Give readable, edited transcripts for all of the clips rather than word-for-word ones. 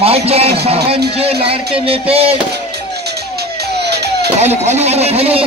माझ्या सर्वांचे लाडके नेते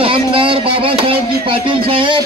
आमदार बाबासाहेबजी पाटील साहेब,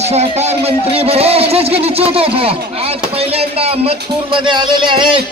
सहकार मंत्री आज पहिल्यांदा अहमदपूर मध्ये आलेले आहेत.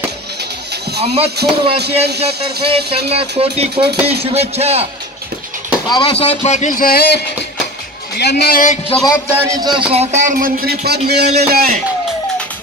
अहमदपूर वासियांच्या तर्फे त्यांना कोटी कोटी शुभेच्छा. बाबासाहेब पाटील साहेब यांना एक जबाबदारीचं सहकार मंत्री पद मिळालेलं आहे.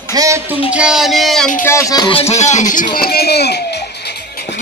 हे तुमच्या आणि आमच्या सर्वांच्या आशीर्वादाने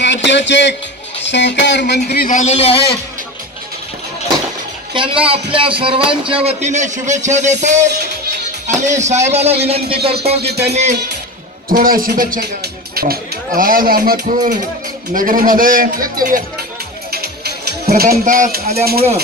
राज्याचे सहकार मंत्री झालेले आहेत. त्यांना आपल्या सर्वांच्या वतीने शुभेच्छा देतो आणि साहेबाला विनंती करतो की त्यांनी थोडा शुभेच्छा द्याव्या. आज अहमदपूर नगरीमध्ये प्रथमतः आल्यामुळं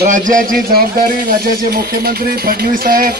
राज्याची जबाबदारी राज्याचे मुख्यमंत्री फडणवीस साहेब,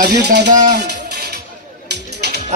अजितदादा,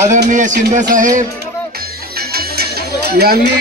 आदरणीय शिंदे साहेब यांनी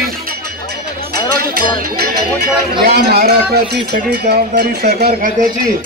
या महाराष्ट्राची सगळी जबाबदारी सहकार खात्याची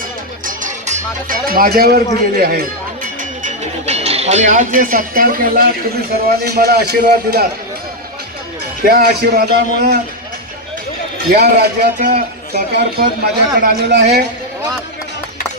माझ्यावर दिलेली आहे. आणि आज जे सत्कार केला, तुम्ही सर्वांनी मला आशीर्वाद दिला, त्या आशीर्वादामुळे या राज्याचं सहकारपद माझ्याकडे आलेलं आहे.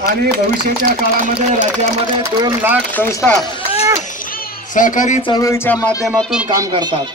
आणि भविष्याच्या काळामध्ये राज्यामध्ये 2 लाख संस्था सहकारी चळवळीच्या माध्यमातून काम करतात.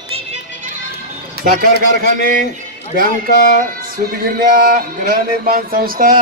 साखर कारखाने, बँका, सूतगिरण्या, गृहनिर्माण संस्था,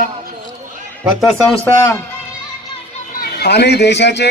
पतसंस्था आणि देशाचे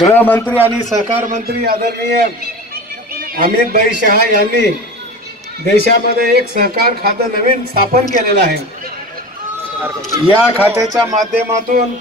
गृहमंत्री आणि सहकार मंत्री आदरणीय अमित भाई शहा यांनी देशामध्ये एक सहकार खातं नवीन स्थापन केलेलं आहे. या खात्याच्या माध्यमातून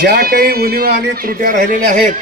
ज्या काही उणिवा आणि त्रुट्या राहिलेल्या आहेत,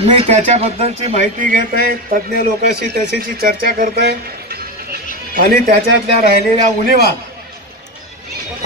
मी त्याच्याबद्दलची माहिती घेत आहे, तज्ज्ञ लोकांशी त्याची चर्चा करत आहे आणि त्याच्यातल्या राहिलेल्या उणिवा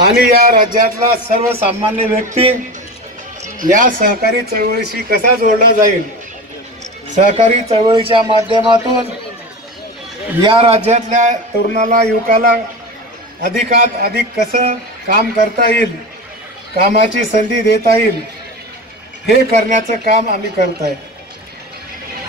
आणि या राज्यातला सर्वसामान्य व्यक्ती या सहकारी चळवळीशी कसा जोडला जाईल, सहकारी चळवळीच्या माध्यमातून या राज्यातल्या तरुणाला, युवकाला अधिकात अधिक कसं काम करता येईल, कामाची संधी देता येईल, हे करण्याचं काम आम्ही करत आहे.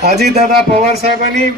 अजितदादा पवार साहेबांनी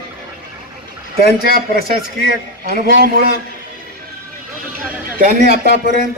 त्यांच्या प्रशासकीय अनुभवामुळं त्यांनी आतापर्यंत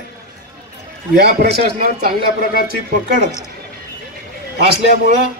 या प्रशासनावर चांगल्या प्रकारची पकड असल्यामुळं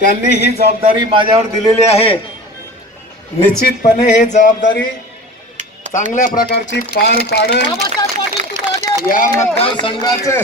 त्यांनी ही जबाबदारी माझ्यावर दिलेली आहे. निश्चितपणे ही जबाबदारी चांगल्या प्रकारची पार पाडून या मतदारसंघाचं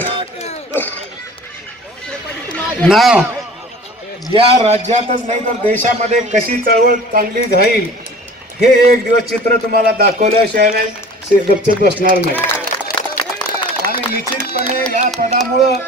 नाव या राज्यातच नाही तर देशामध्ये कशी चळवळ चांगली राहील हे एक दिवस चित्र तुम्हाला दाखवल्याशिवाय गपचूप बसणार नाही. आणि निश्चितपणे या पदामुळं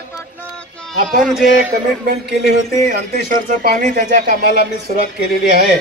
आपण जे कमिटमेंट केली होती, अंतेश्वरचं पाणी, त्याच्या कामाला मी सुरुवात केलेली आहे.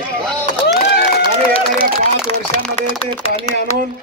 आणि येणाऱ्या 5 वर्षामध्ये ते पाणी आणून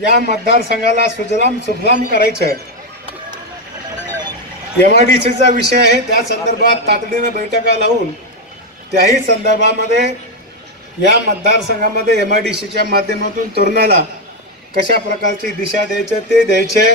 या मतदारसंघाला सुजलाम सुफलाम करायचं आहे. MIDCचा विषय आहे, त्या संदर्भात तातडीने बैठका लावून त्याही संदर्भामध्ये या मतदारसंघामध्ये MIDCच्या माध्यमातून तरुणाला कशा प्रकारची दिशा द्यायचं ते द्यायचे,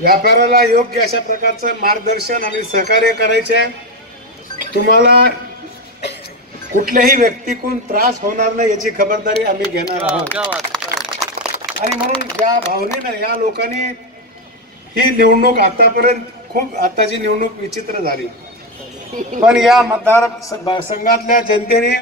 व्यापाराला योग्य अशा प्रकारचं मार्गदर्शन आणि सहकार्य करायचे. तुम्हाला कुठल्याही व्यक्तीकडून त्रास होणार नाही याची खबरदारी आम्ही घेणार आहोत. आणि म्हणून ज्या भावनेनं या लोकांनी ही निवडणूक आताची निवडणूक विचित्र झाली, पण या मतदार संघातल्या जनतेने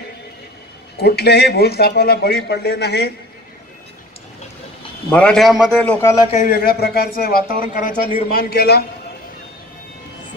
कुठल्याही भूलथापाला बळी पडले नाही. मराठ्यामध्ये लोकांना काही वेगळ्या प्रकारचं वातावरण करायचा निर्माण केला.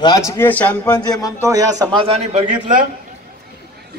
राजकीय शानपण जे म्हणतो या समाजाने बघितलं.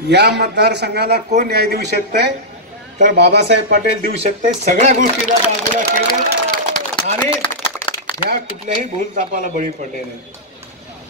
या मतदारसंघाला कोण न्याय देऊ शकतंय तर बाबासाहेब पाटील देऊ शकते. सगळ्या गोष्टीला बाजूला केल्या आणि ह्या कुठल्याही भूलथापाला बळी पडले नाही.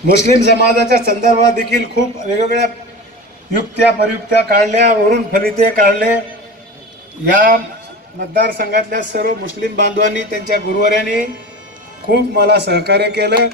मुस्लिम समाजाच्या संदर्भात देखील खूप वेगवेगळ्या युक्त्या प्रयुक्त्या काढल्या, वरून फलिते काढले. या मतदारसंघातल्या सर्व मुस्लिम बांधवांनी, त्यांच्या गुरुवाऱ्यांनी खूप मला सहकार्य केलं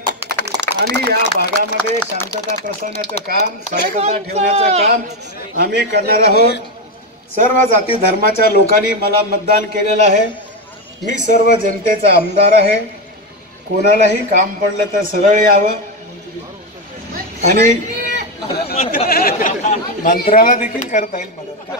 आणि या भागामध्ये शांतता प्रसवण्याचं काम, शांतता ठेवण्याचं काम आम्ही करणार आहोत. सर्व जाती धर्माच्या लोकांनी मला मतदान केलेलं आहे. मी सर्व जनतेचा आमदार आहे, कोणालाही काम पडलं तर सरळ यावं आणि मंत्र्याला देखील करता येईल मदत,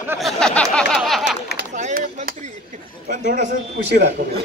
पण थोडस उशिरा करू.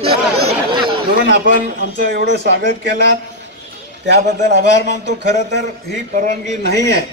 म्हणून आपण आमचं एवढं स्वागत केलं त्याबद्दल आभार मानतो. खरं तर ही परवानगी नाही आहे.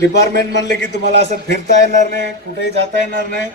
डिपार्टमेंट म्हणले की तुम्हाला असं फिरता येणार नाही, कुठेही जाता येणार नाही.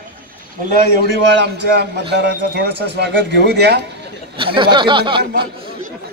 मला एवढी वेळ आमच्या मतदाराचं थोडंसं स्वागत घेऊ द्या आणि बाकी नंतर मग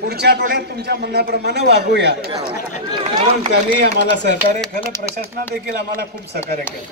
पुढच्या आठवड्यात तुमच्या म्हणण्याप्रमाणे वागूया. म्हणून त्यांनी आम्हाला सहकार्य केलं, प्रशासनाने देखील आम्हाला खूप सहकार्य केलं,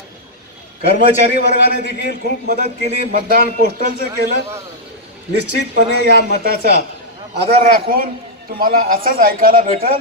कर्मचारी वर्गाने देखील खूप मदत केली, मतदान पोस्टलचं केलं. निश्चितपणे या मताचा आदर राखून तुम्हाला असंच ऐकायला भेटल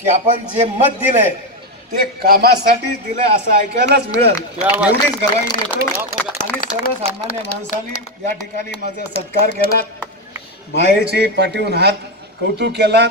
की आपण जे मत दिलंय ते कामासाठी दिलंय असं ऐकायलाच मिळेल, एवढीच गवाही देतो. आणि सर्वसामान्य माणसांनी या ठिकाणी माझा सत्कार केला, मायेची पाठीवून हात कौतुक केला.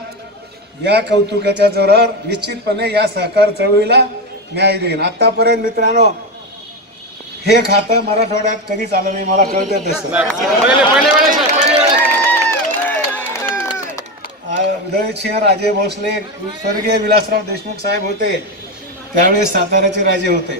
या कौतुकाच्या जोरावर निश्चितपणे या सहकार चळवळीला न्याय देईन. आतापर्यंत मित्रांनो हे खातं मराठवाड्यात कधीच आलं नाही, मला कळतं तसं. उदयसिंह राजे भोसले, स्वर्गीय विलासराव देशमुख साहेब होते त्यावेळेस साताऱ्याचे राजे होते.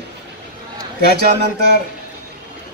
त्याच्यानंतर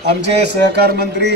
आमचे सहकार मंत्री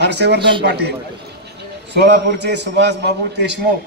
हर्षवर्धन पाटील, सोलापूरचे सुभाष बाबू देशमुख,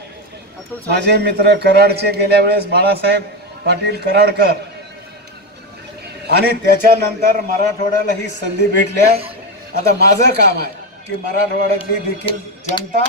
माझे मित्र कराडचे गेल्या वेळेस बाळासाहेब पाटील कराडकर, आणि त्याच्यानंतर मराठवाड्याला ही संधी भेटली आहे. आता माझं काम आहे की मराठवाड्यातली देखील जनता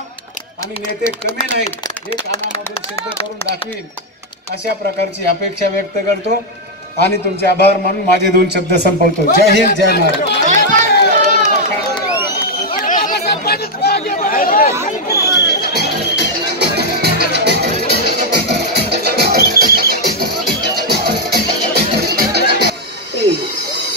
आणि नेते कमी नाही हे कामामधून सिद्ध करून दाखवीन, अशा प्रकारची अपेक्षा व्यक्त करतो आणि तुमचे आभार मानून माझे 2 शब्द संपवतो. जय हिंद, जय महाराष्ट्र.